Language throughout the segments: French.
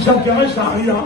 ne s'intéresse à rien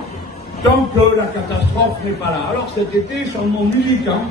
tant que la catastrophe n'est pas là. Alors cet été, changement de musique, hein,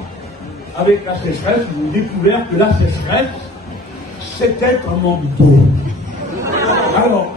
avec la sécheresse, ils ont découvert que la sécheresse, c'était un manque d'eau. Alors,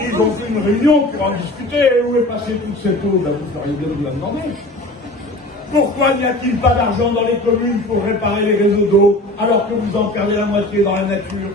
ils ont fait une réunion pour en discuter. Où est passée toute cette eau? Ben, vous feriez bien de la demander. Pourquoi n'y a-t-il pas d'argent dans les communes pour réparer les réseaux d'eau alors que vous en perdez la moitié dans la nature?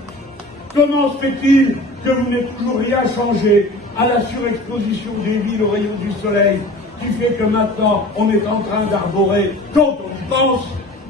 Comment se fait-il que vous n'ayez toujours rien changé à la surexposition des villes aux rayons du soleil qui fait que maintenant on est en train d'arborer, quand on y pense,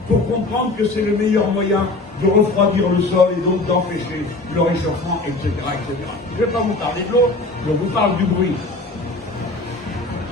pour comprendre que c'est le meilleur moyen de refroidir le sol et donc d'empêcher le réchauffement, etc., etc. Je ne vais pas vous parler de l'eau, je vous parle du bruit.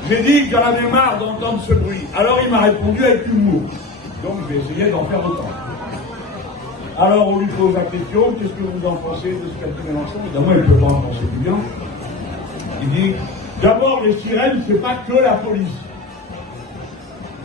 J'ai dit que j'en avais marre d'entendre ce bruit. Alors il m'a répondu avec humour. Donc je vais essayer d'en faire autant. Alors on lui pose la question, qu'est-ce que vous en pensez de ce qu'a dit Mélenchon? Évidemment, il ne peut pas en penser du bien. Il dit, d'abord les sirènes, c'est pas que la police.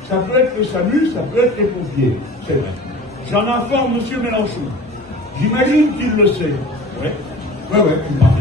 Ça peut être le SAMU, ça peut être les pompiers. C'est vrai. J'en informe M. Mélenchon. J'imagine qu'il le sait. Oui, il parle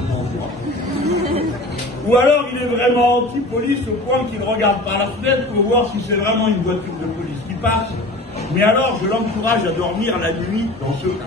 ou alors il est vraiment anti-police au point qu'il ne regarde par la fenêtre pour voir si c'est vraiment une voiture de police qui passe. Mais alors je l'encourage à dormir la nuit dans ce cas.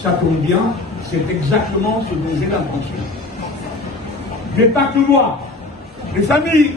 Ça tombe bien, c'est exactement ce dont j'ai l'intention. Mais pas que moi. Les familles,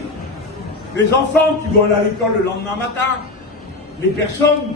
les enfants qui vont aller à l'école le lendemain matin, les personnes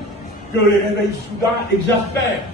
que les réveils soudains exaspèrent.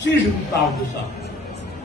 Si je vous parle de ça,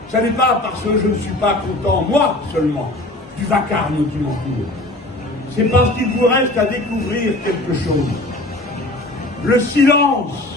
ça n'est pas parce que je ne suis pas content, moi seulement, du vacarme qui m'entoure. C'est parce qu'il vous reste à découvrir quelque chose. Le silence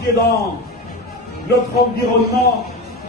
qui est dans notre environnement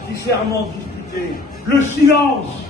si chèrement discuté. Le silence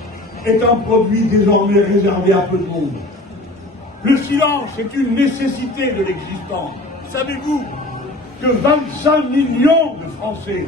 est un produit désormais réservé à peu de monde. Le silence est une nécessité de l'existence. Savez-vous que 25 millions de Français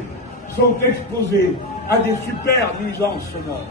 sont exposés à des super nuisances sonores?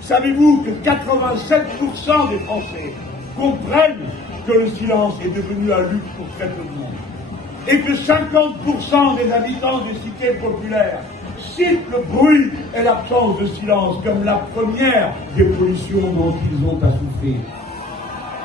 Savez-vous que 87% des Français comprennent que le silence est devenu un luxe pour très peu de monde? Et que 50% des habitants des cités populaires citent le bruit et l'absence de silence comme la première des pollutions dont ils ont à souffrir.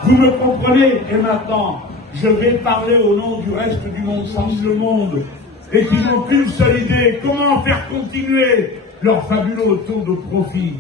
Vous me comprenez? Et maintenant, je vais parler au nom du reste du monde, sans le monde, et qui n'ont qu'une seule idée, comment faire continuer leur fabuleux taux de profit,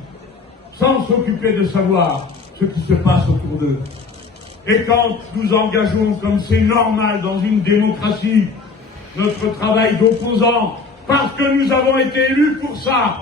sans s'occuper de savoir ce qui se passe autour d'eux. Et quand nous engageons, comme c'est normal dans une démocratie, notre travail d'opposant, parce que nous avons été élus pour ça,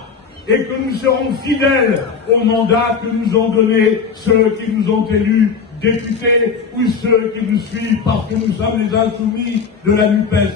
et que nous serons fidèles au mandat que nous ont donné ceux qui nous ont élus, députés ou ceux qui nous suivent parce que nous sommes les insoumis de la NUPES.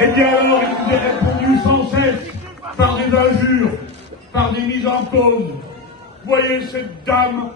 Eh bien alors, il nous est répondu sans cesse par des injures, par des mises en cause. Voyez cette dame,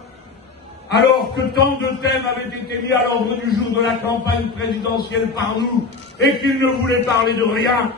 alors que tant de thèmes avaient été mis à l'ordre du jour de la campagne présidentielle par nous, et qu'il ne voulait parler de rien,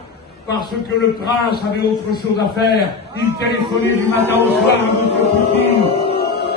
parce que le prince avait autre chose à faire. Il téléphonait du matin au soir à M. Poutine,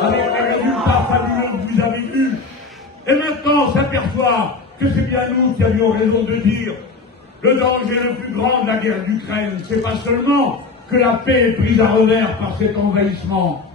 avec les résultats fabuleux que vous avez vus. Et maintenant, on s'aperçoit que c'est bien nous qui avions raison de dire le danger le plus grand de la guerre d'Ukraine, c'est pas seulement que la paix est prise à revers par cet envahissement,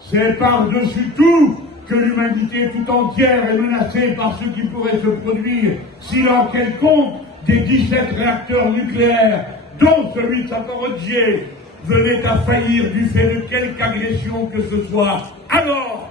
c'est par-dessus tout que l'humanité tout entière est menacée par ce qui pourrait se produire si l'on tient compte des 17 réacteurs nucléaires, dont celui de Zaporijjie, venait à faillir du fait de quelque agression que ce soit. Alors,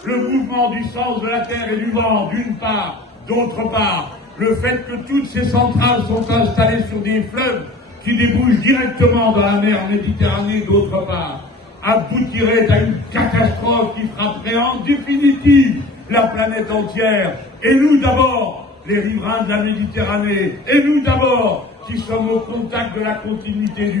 le mouvement du sens de la terre et du vent, d'une part, d'autre part, le fait que toutes ces centrales sont installées sur des fleuves qui débouchent directement dans la mer Méditerranée, d'autre part, aboutirait à une catastrophe qui frapperait en définitive la planète entière. Et nous d'abord, les riverains de la Méditerranée, et nous d'abord, qui sommes au contact de la continuité du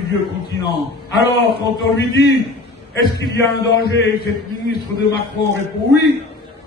vieux continent. Alors, quand on lui dit, est-ce qu'il y a un danger, cette ministre de Macron répond oui.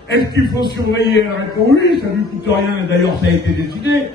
Est-ce qu'il faut surveiller? Elle répond oui, ça ne lui coûte rien, d'ailleurs ça a été décidé.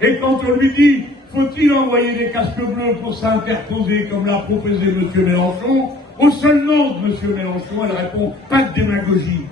Et quand on lui dit, faut-il envoyer des casques bleus pour s'interposer, comme l'a proposé M. Mélenchon, au seul nom de M. Mélenchon, elle répond, pas de démagogie.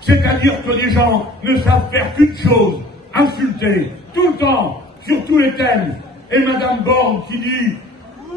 C'est-à-dire que les gens ne savent faire qu'une chose, insulter, tout le temps, sur tous les thèmes. Et Madame Borne qui dit,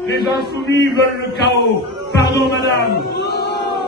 les insoumis veulent le chaos. Pardon madame,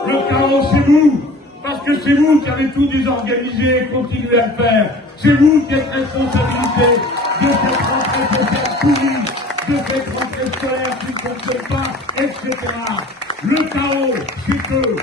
Le chaos, c'est vous. Parce que c'est vous qui avez tout désorganisé et continuez à le faire. C'est vous qui êtes responsabilité de cette rentrée sociale pourrie, de cette rentrée scolaire qui ne fonctionne pas, etc. Le chaos, c'est eux.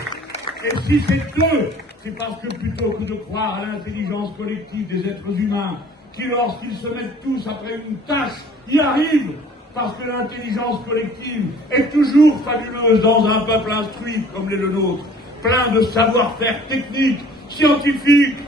Et si c'est eux, c'est parce que plutôt que de croire à l'intelligence collective des êtres humains, qui lorsqu'ils se mettent tous après une tâche, y arrivent, parce que l'intelligence collective est toujours fabuleuse dans un peuple instruit comme l'est le nôtre, plein de savoir-faire technique, scientifique,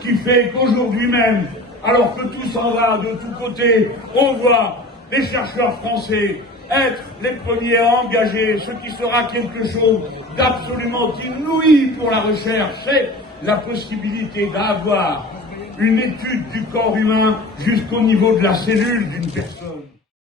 qui fait qu'aujourd'hui même, alors que tout s'en va de tous côtés, on voit les chercheurs français être les premiers à engager ce qui sera quelque chose d'absolument inouï pour la recherche, c'est la possibilité d'avoir une étude du corps humain jusqu'au niveau de la cellule d'une personne.